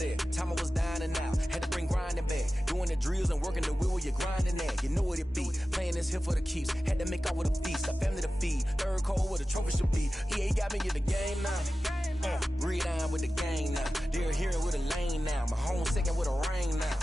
that. Time I was down and out. Had to bring grinding back. Doing the drills and working the wheel where you're grinding at. You know what it be. Playing this here for the keeps. Had to make out with a feast. A family to feed. Third cold where the trophy should be. EA got me in the game now. Read on with the gang now. They're hearing with a lane now. My home second with a rain now.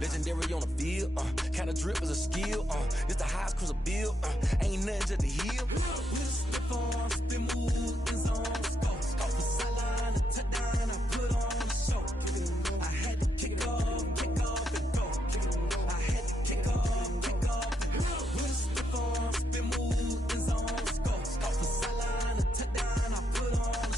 Legendary on the field. Kind of drip is a skill. It's the highest cruiser bill. Ain't nothing just to heal.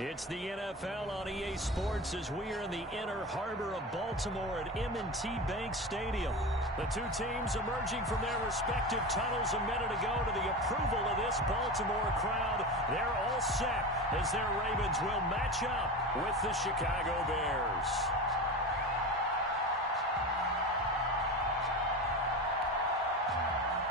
It's the NFL on EA Sports as we are in the inner harbor of Baltimore at M&T Bank Stadium. The two teams emerging from their respective tunnels a minute ago to the approval of this Baltimore crowd. They're all set as their Ravens will match up with the Chicago Bears.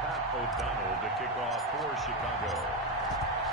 Pat O'Donnell to kick off for Chicago.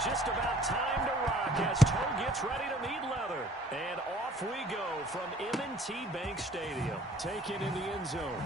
Just about time to rock as Toe gets ready to meet leather. And off we go from M&T Bank Stadium. Taken in the end zone.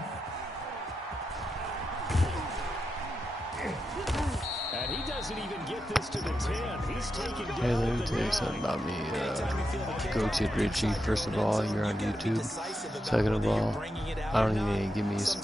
And he doesn't even get this to the 10. He's taken down. Hey, let me tell you something about me. Go to Richie. First of all, you're on YouTube. Second of all, I don't even give me some.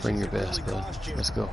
Bring your best, bud. Let's go.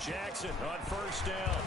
Jackson on first down.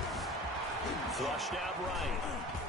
Flushed out right.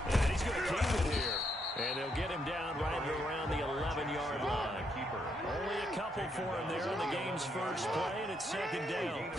And he's going to keep it here. And they'll get him down right around the 11-yard line. Only a couple for him there on the game's first play, and it's second down.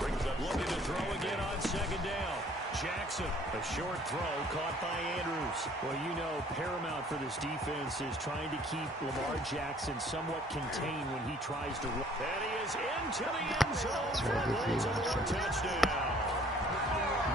Looking to throw again on second down. Jackson, a short throw caught by Andrews. Well, you know, paramount for this defense is trying to keep Lamar Jackson somewhat contained when he tries to run. And he is into the end zone for a touchdown.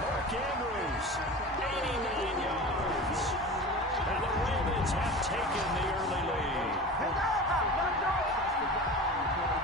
Mark Andrews, 89 yards. And the Ravens have taken the early lead.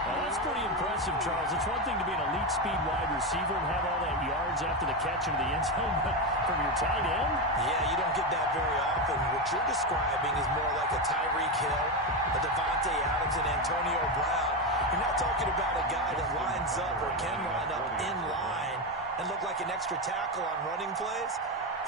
Well, that's pretty impressive, Charles. It's one thing to be an elite speed wide receiver and have all that yards after the catch into the end zone, but from your tight end? Yeah, you don't get that very often. What you're describing is more like a Tyreek Hill, a Devontae Adams, and Antonio Brown. You're not talking about a guy that lines up or can line up in line and look like an extra tackle on running plays.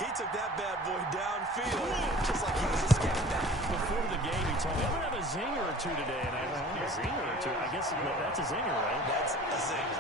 He took that bad boy downfield just like he was a scat back. Before the game, he told me, I'm going to have a zinger or two today. And I went, a zinger or two? I guess that's a zinger, right? That's a zinger.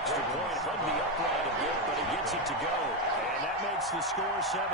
Extra point, hung the upright a bit, but he gets it to go. And that makes the score 7-0.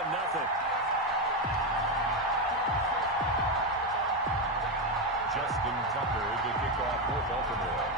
Justin Tucker to kick off for Baltimore.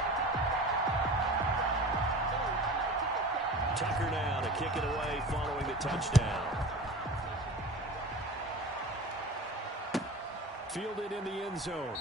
Tucker now to kick it away following the touchdown. Fielded in the end zone.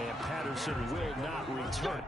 And Patterson will not return.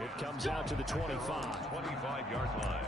It comes out to the 25-yard line.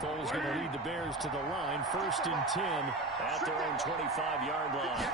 Foles going to lead the Bears to the line. 1st and 10 at their own 25-yard line.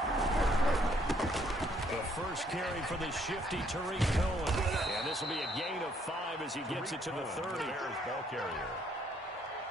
The first carry for the shifty Tariq Cohen. And this will be a gain of 5 as he gets it to the 30. Bears ball carrier.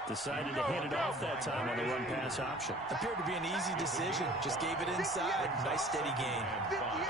Decided to hand it off that time on the run-pass option. Appeared to be an easy decision. Just gave it inside. Nice steady gain. And 5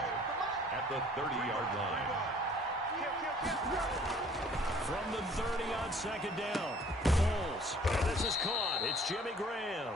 at the 30-yard line. From the 30 on second down. Foles goes. And this is caught. It's Jimmy Graham.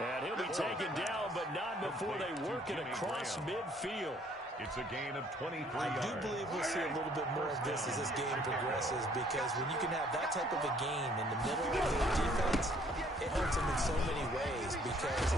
And he'll be taken down, but not before they work it across midfield. It's a gain of 23 I yards. do believe we'll see a little bit more of this as this game progresses, because when you can have that type of a game in the middle of the defense, it hurts them in so many ways, because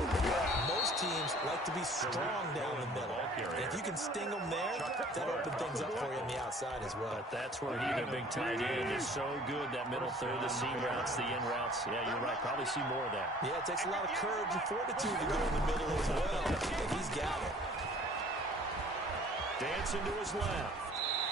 most teams like to be strong down the middle. And if you can sting them there, that opens things up for you on the outside as well. But that's where he, the big tight end, is so good, that middle third, the seam routes, the in routes. Yeah, you're right. Probably see more of that. Yeah, it takes a lot of courage and fortitude to go in the middle as well, and he's got it. Dancing to his left.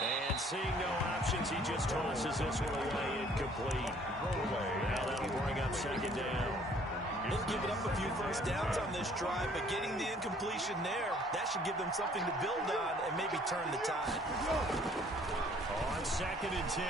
And seeing no options, he just tosses this one away, incomplete. Now that'll bring up second down. They've given up a few first downs on this drive, but getting the incompletion there, that should give them something to build on and maybe turn the tide. On second and 10,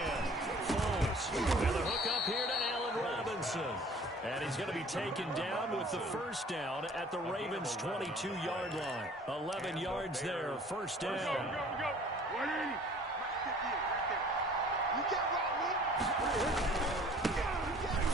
Foles. And the hook up here to Allen Robinson. And he's going to be taken down with the first down at the Ravens' 22-yard line. 11 yards there, first down.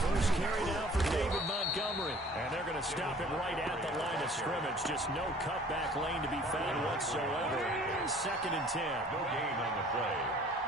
First carry now for David Montgomery. And they're going to stop him right at the line of scrimmage. Just no cutback lane to be found whatsoever. Second and 10. No gain on the play.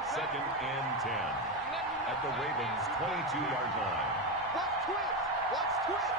Second and 10 at the Ravens' 22-yard line. Watch twist. Watch twist.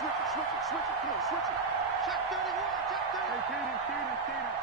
Switch it, switch it, switch it. Come on, switch it. Check 30 here, check 30. Hey, Katie.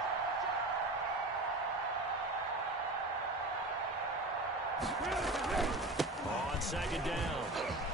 On second down,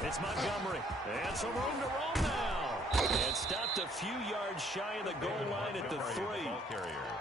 it's Montgomery. And some room to roam now. And stopped a few yards shy of the goal line at the 3.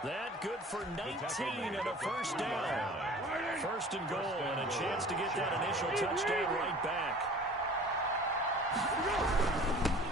That good for 19 and a first down. First and goal, and a chance to get that initial touchdown right back.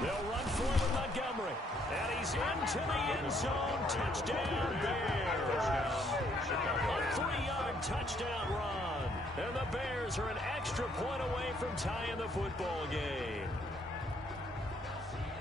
They'll run for it with Montgomery. And he's into the end zone. Touchdown Bears. A 3-yard touchdown run. And the Bears are an extra point away from tying the football game.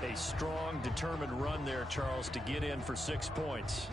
A strong, determined run there, Charles, to get in for 6 points.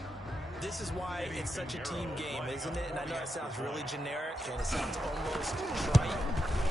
This is why it's such a team game, isn't it? And I know it sounds really generic, and it sounds almost trite,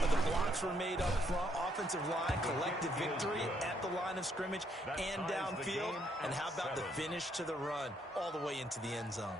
but the blocks were made up front, offensive line, collective victory at the line of scrimmage and downfield. And how about the finish to the run all the way into the end zone?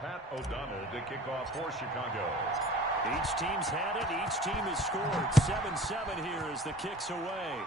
Pat O'Donnell to kick off for Chicago. Each team's had it. Each team has scored. 7-7 here as the kick's away.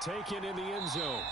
Taken in the end zone.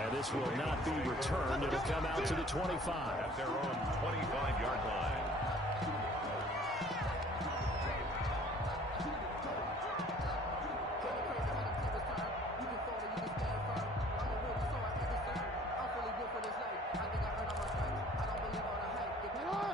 And this will not be returned. It'll come out to the 25. At their own 25-yard line.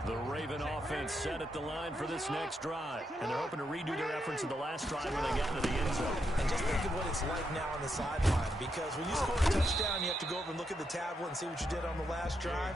The Raven offense set at the line for this next drive. And they're hoping to redo their efforts in the last drive when they got into the end zone. And just think of what it's like now on the sideline, because when you score a touchdown, you have to go over and look at the tablet and see what you did on the last drive.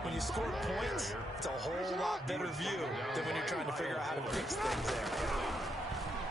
When you score points, it's a whole lot better view than when you're trying to figure out how to fix things there.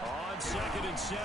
On second and 7,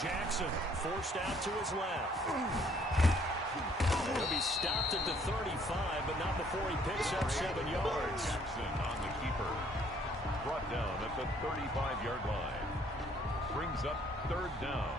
Jackson forced out to his left. He'll be stopped at the 35, but not before he picks up 7 yards. Jackson on the keeper. Brought down at the 35-yard line. Brings up third down.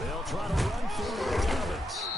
They'll try to run through it.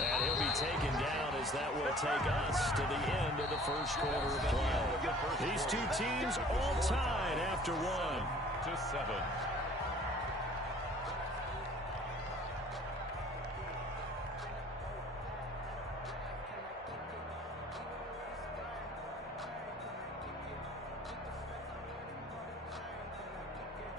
And he'll be taken down as that will take us to the end of the first quarter of play. These two teams all tied after 1-7.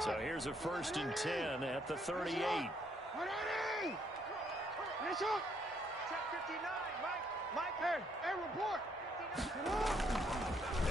So here's a 1st and 10 at the 38. Finish up. Check 59, Mike. Hey, report.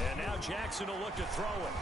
And now Jackson will look to throw it.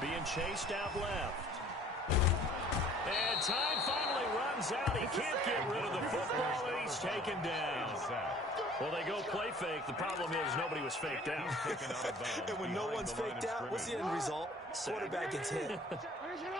Being chased out left. And time finally runs out. He can't get rid of the football, and he's taken down. Well, they go play fake. The problem is nobody was faked out. And when no one's faked out, what's the end result? Quarterback gets hit.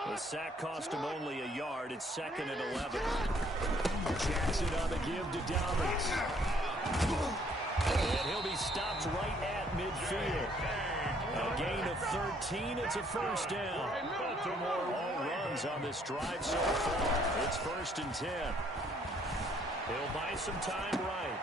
The sack cost him only a yard. It's 2nd and 11. Jackson on the give to Dobbins. And he'll be stopped right at midfield. A gain of 13. It's a first down. All runs on this drive so far. It's 1st and 10. He'll buy some time right.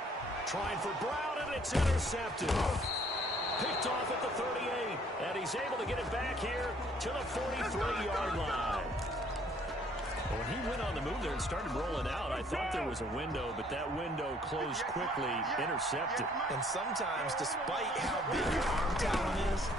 Trying for Brown, and it's intercepted. Picked off at the 38, and he's able to get it back here to the 43-yard line. When he went on the move there and started rolling out, I thought there was a window, but that window closed quickly, intercepted. And sometimes, despite how big your arm talent is,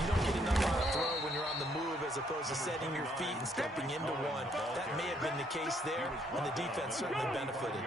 you don't get enough on a throw when you're on the move as opposed to setting your feet and stepping into one. That may have been the case there, and the defense certainly benefited.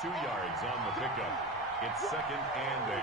2 yards on the pickup. It's 2nd and 8.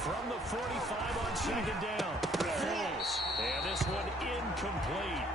From the 45 on 2nd down. Foles. And this one incomplete.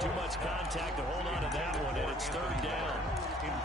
Too much contact to hold on to that one, and it's 3rd down.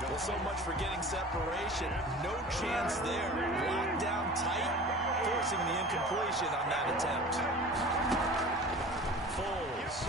Well, so much for getting separation. No chance there. Locked down tight, forcing the incompletion on that attempt. Foles.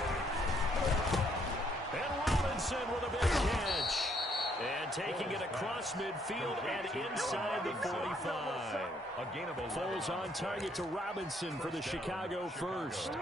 And Robinson with a big catch. And taking it across midfield and inside the 45. Foles on target to Robinson for the Chicago first.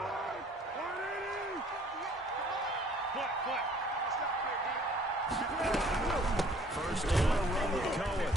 First down, run with Cohen.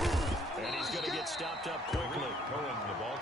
And he's going to get stopped up quickly.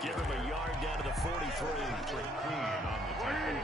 Give him a yard down to the 43. Clean on the tackle.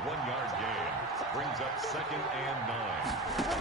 1-yard gain. Brings up 2nd and 9.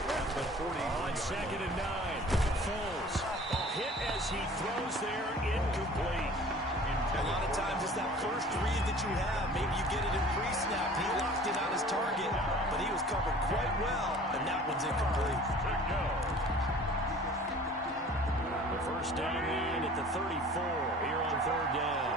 At the 40. On 2nd and 9. Foles. Hit as he throws there, incomplete. A lot of times it's that first read that you have. Maybe you get it in pre-snap. He locked in on his target, but he was covered quite well, and that one's incomplete. The first down in at the 34 here on 3rd down.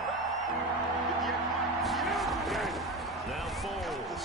Now Foles.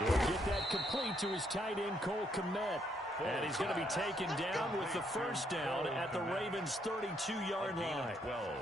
He'll get that complete to his tight end, Cole Kmet. And he's going to be taken down with the first down at the Ravens' 32-yard line.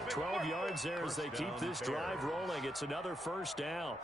12 yards there as they keep this drive rolling. It's another first down.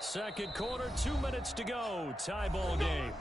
Second quarter, 2 minutes to go. Tie ball game.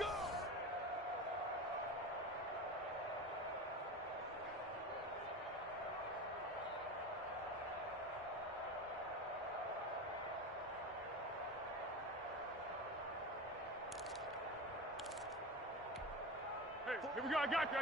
Here we go, I got you.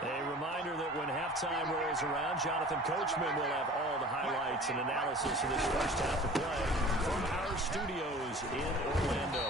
A reminder that when halftime rolls around, Jonathan Coachman will have all the highlights and analysis of this first half of play from our studios in Orlando.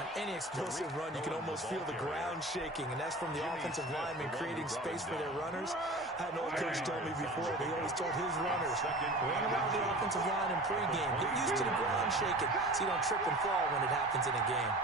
On any explosive run, you can almost feel the ground shaking, and that's from the offensive linemen creating space for their runners. I had an old coach tell me before that he always told his runners, run around the offensive line in pregame. Get used to the ground shaking so you don't trip and fall when it happens in a game.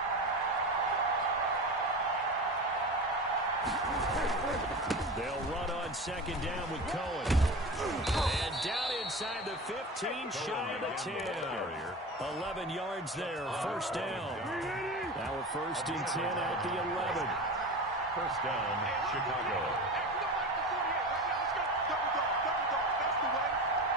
They'll run on second down with Cohen. And down inside the 15, shy of the 10. 11 yards there, first down. Now a 1st and 10 at the 11. First down, Chicago.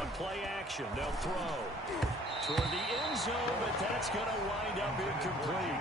On play action, they'll throw toward the end zone, but that's going to wind up incomplete.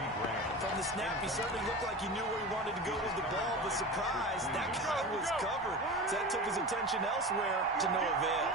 From the snap, he certainly looked like he knew where he wanted to go with the ball, but surprise, that guy was covered. So that took his attention elsewhere to no avail.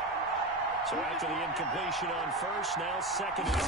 So after the incompletion on first, now 2nd and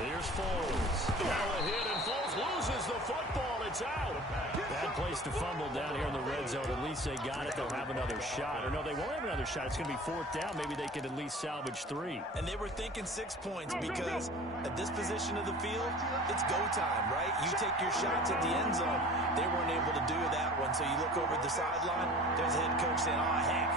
10. Here's Foles. Now a hit, and Foles loses the football it's out. Bad place to fumble down here in the red zone. At least they got it. They'll have another shot. Or no, they won't have another shot. It's going to be 4th down. Maybe they can at least salvage 3. And they were thinking 6 points because at this position of the field, it's go time, right? You take your shots at the end zone. They weren't able to do that one. So you look over at the sideline, there's the head coach saying, oh, heck,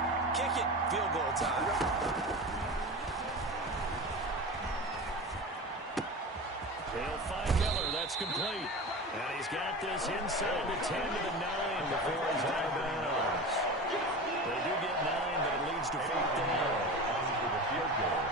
kick it, field goal time. They'll find Miller. That's complete. And he's got this inside the 10 to the 9 before he's out of bounds. They do get 9, but it leads to 4th down. For the field goal.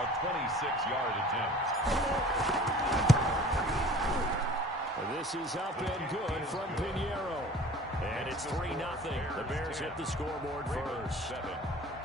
A 26-yard attempt. This is up and good from Pinheiro. And it's 3-0. The Bears hit the scoreboard first.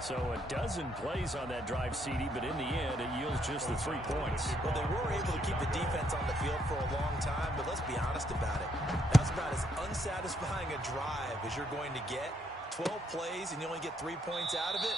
So a dozen plays on that drive, CD, but in the end, it yields just the 3 points. Well, they were able to keep the defense on the field for a long time, but let's be honest about it. That was about as unsatisfying a drive as you're going to get. 12 plays, and you only get 3 points out of it.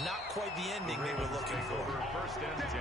Not quite the ending they were looking for. First and 10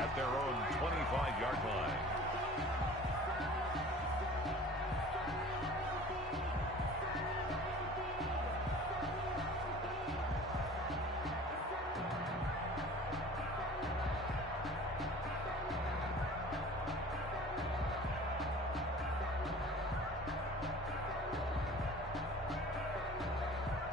at their own 25-yard line.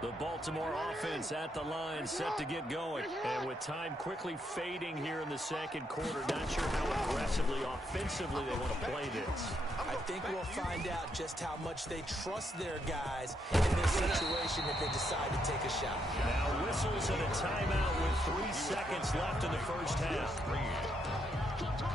The Baltimore offense at the line, set to get going. And with time quickly fading here in the second quarter, not sure how aggressively, offensively they want to play this. I think we'll find out just how much they trust their guys in this situation if they decide to take a shot. Now whistles and a timeout with 3 seconds left in the first half.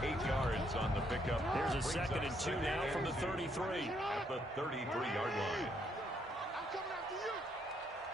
8 yards on the pickup. Here's a 2nd and 2 now from the 33. At the 33-yard line.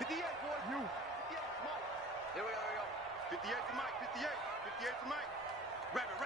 58, boy. You. 58, Mike. Here we go. 58 to Mike. 58. 58 to Mike. Rabbit.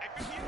And 58.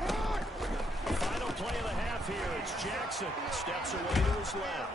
Final play of the half here. It's Jackson. Steps away to his left.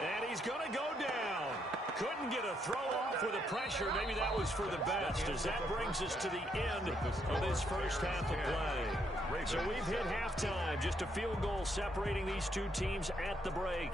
And he's going to go down. Couldn't get a throw off with the pressure. Maybe that was for the best, as that brings us to the end of this first half of play. So we've hit halftime. Just a field goal separating these two teams at the break.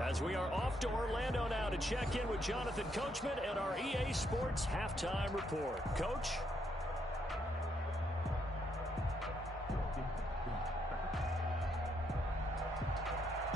As we are off to Orlando now to check in with Jonathan Coachman and our EA Sports Halftime Report. Coach?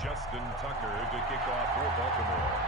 Justin Tucker to kick off for Baltimore.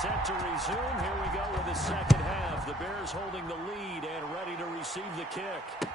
Set to resume. Here we go with the second half. The Bears holding the lead and ready to receive the kick.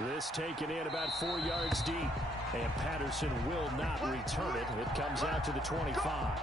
This taken in about 4 yards deep. And Patterson will not return it. It comes out to the 25.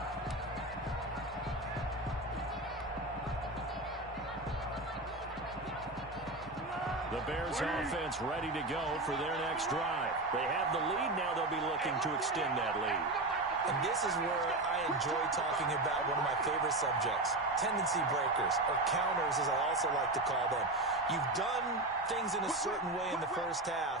The Bears offense ready to go for their next drive. They have the lead. Now they'll be looking to extend that lead. And this is where I enjoy talking about one of my favorite subjects, tendency breakers, or counters as I also like to call them. You've done things in a certain way in the first half,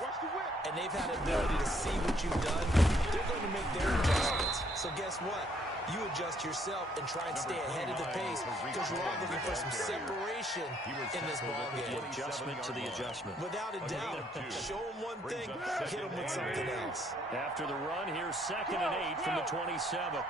and they've had ability to see what you've done. They're going to make their adjustments. So guess what? You adjust yourself and try and stay ahead of the pace because you're all looking for some separation in this ballgame. Adjustment to the adjustment. Without a doubt. Show them one thing, hit them with something else. After the run, here's 2nd and 8 from the 27.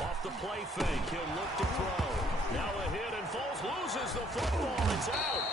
Off the play fake, he'll look to throw. Now a hit and falls, loses the football. It's out.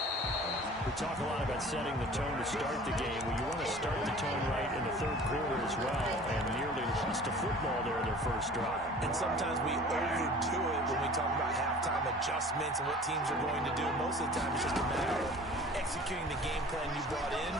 We talk a lot about setting the tone to start the game. Well, you want to start the tone right in the third quarter as well, and nearly lost a football there in their first drive. And sometimes we overdo it when we talk about halftime adjustments and what teams are going to do. Most of the time, it's just a matter of executing the game plan you brought in.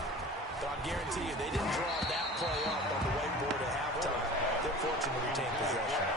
But I guarantee you, they didn't draw that play up on the whiteboard at halftime. They're fortunate to retain possession.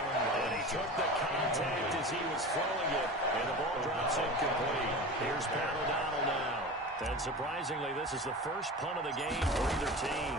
And he took the contact as he was throwing it, and the ball drops incomplete. Here's Pat O'Donnell now. And surprisingly, this is the first punt of the game for either team.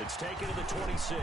It's taken to the 26.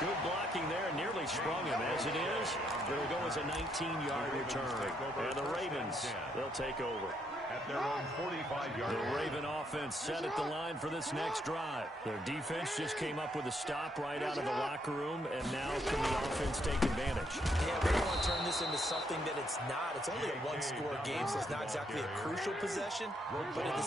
Good blocking there, nearly sprung him. As it is, it'll go as a 19-yard return. And the Ravens, they'll take over. At their own 45-yard line. The Raven offense set at the line for this next drive. Their defense just came up with a stop right out of the locker room, and now can the offense take advantage? Yeah, we don't want to turn this into something that it's not. It's only a one-score game, so it's not exactly a crucial possession. But at the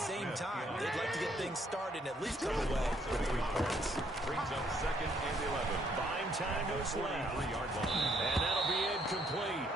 same time, they'd like to get things started and at least come away with 3 points. Brings up 2nd and 11. Buying time to his left. 3-yard line. And that'll be incomplete.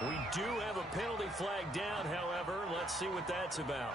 We do have a penalty flag down, however. Let's see what that's about.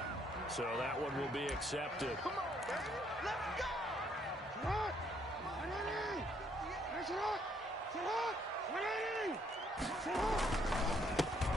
So that one will be accepted. Come on, baby. Let's go.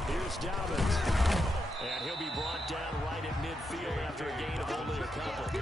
Here's Dobbins. And he'll be brought down right at midfield after a gain of only a couple.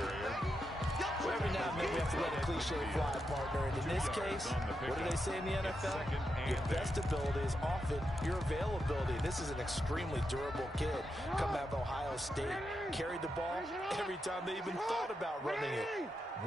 Well, every now and then we have to let a cliche fly, partner. And in this case, what do they say in the NFL? Your best ability is often your availability. This is an extremely durable kid coming out of Ohio State. Carried the ball every time they even thought about running it.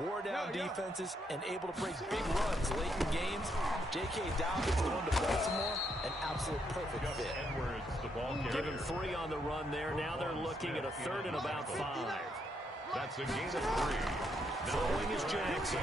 Wore down defenses and able to break big runs late in games. J.K. Dobbins going to Baltimore, an absolute perfect fit. Give him 3 on the run there. Now they're looking at a 3rd and about 5. That's a gain of 3. Throwing is Jackson.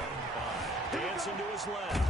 Dancing to his left.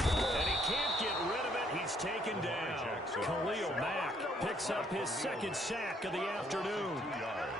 And he can't get rid of it. He's taken down. Khalil Mack picks up his 2nd sack of the afternoon.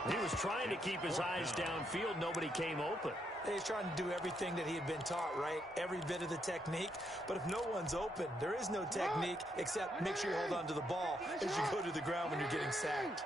He was trying to keep his eyes downfield. Nobody came open. He's trying to do everything that he had been taught, right? Every bit of the technique. But if no one's open, there is no technique except make sure you hold on to the ball as you go to the ground when you're getting sacked.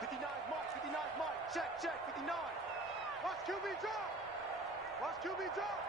59 Mike, 59 Mike. Check, 59. Watch QB drop. Watch QB drop.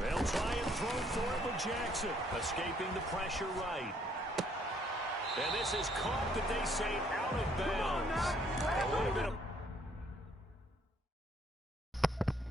They'll try and throw for it with Jackson. Escaping the pressure right. And this is caught, but they say out of bounds. A little bit of...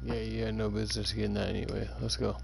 Yeah, you had no business getting that anyway. Let's go.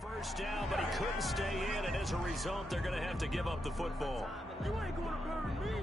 First down, but he couldn't stay in, and as a result, they're going to have to give up the football. You ain't going to bury me. Here we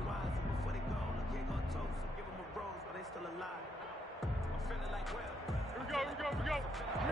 go.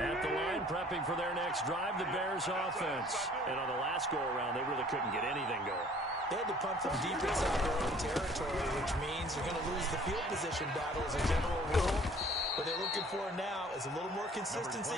At the line, prepping for their next drive, the Bears offense. And on the last go-around, they really couldn't get anything going. They had to punt from deep inside their own territory, which means you're going to lose the field position battle as a general rule. What they're looking for now is a little more consistency.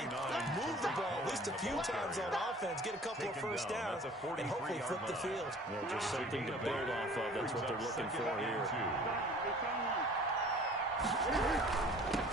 Move the ball at least a few times on offense, get a couple of first downs, and hopefully flip the field. Yeah, just something to build off of. That's what they're looking for here.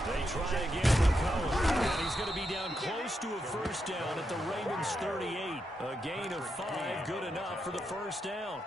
They try again with Cohen, and he's going to be down close to a first down at the Ravens 38. A gain of 5, good enough for the first down.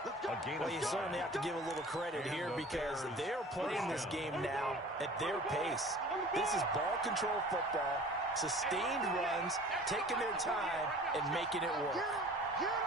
Well, you certainly have to give a little credit here because they're playing this game now at their pace. This is ball control football, sustained runs, taking their time, and making it work. Get up.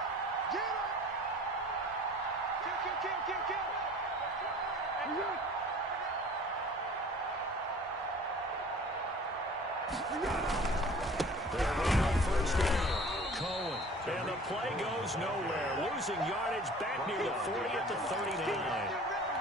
They're running on first down. Cohen. And the play goes nowhere. Losing yardage back near the 40 at the 39.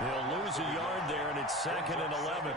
They'll lose a yard there, and it's 2nd and 11.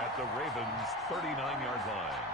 At the Ravens' 39-yard line.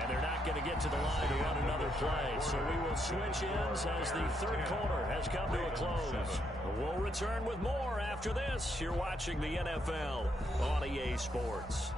And they're not going to get to the line to run another play. So we will switch ends as the 3rd quarter has come to a close. We'll return with more after this. You're watching the NFL on EA Sports.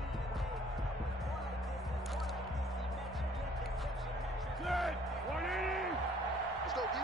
Let's go, D.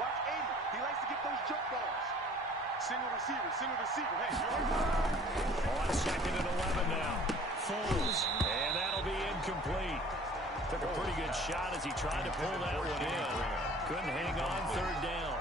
Watch 80. He likes to get those jump balls. Single receiver. Hey, On 2nd and 11 now. Foles. And that'll be incomplete. Took a pretty good shot as he tried to pull that one in. Couldn't hang on 3rd down.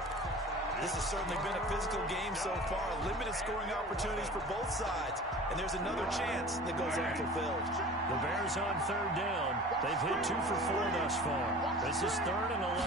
This has certainly been a physical game so far. Limited scoring opportunities for both sides. And there's another chance that goes unfulfilled. The Bears on 3rd down. They've hit 2 for 4 thus far. This is 3rd and 11.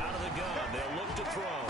Out of the gun. They'll look to throw.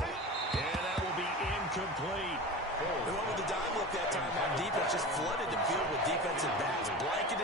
And that will be incomplete. They went with the dime look that time on defense. Just flooded the field with defensive backs. Blanketed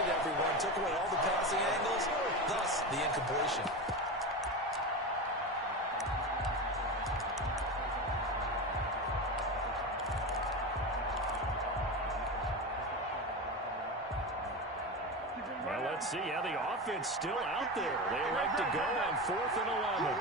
Let's see how the offense still out there. They elect to go on 4th and 11.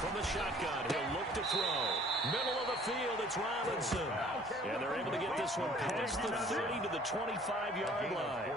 From the shotgun, he'll look to throw. Middle of the field, it's Robinson. And they're able to get this one past the 30 to the 25-yard line.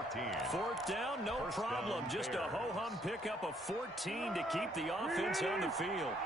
4th down, no problem. Just a ho-hum pickup of 14 to keep the offense on the field.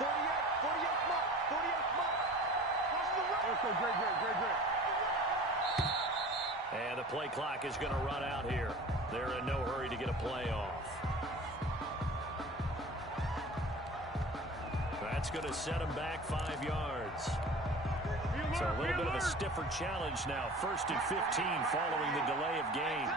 48 mark. Great. And the play clock is going to run out here. They're in no hurry to get a play off. That's going to set them back 5 yards. So a little bit of a stiffer challenge now. 1st and 15 following the delay of game.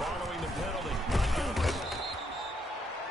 Following the penalty.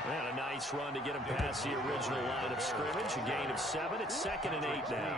And a nice run to get him past the original line of scrimmage. A gain of 7. It's 2nd and 8 now.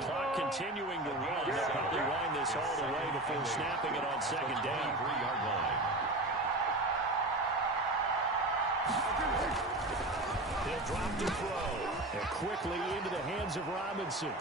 Clock continuing to run. They'll probably wind this all the way before snapping it on 2nd down. 3-yard line. He'll drop to throw. And quickly into the hands of Robinson.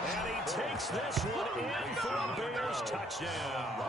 And he takes this one in for a Bears touchdown.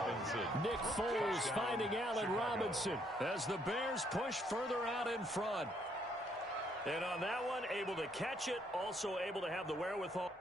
Nick Foles finding Allen Robinson as the Bears push further out in front. And on that one, able to catch it, also able to have the wherewithal.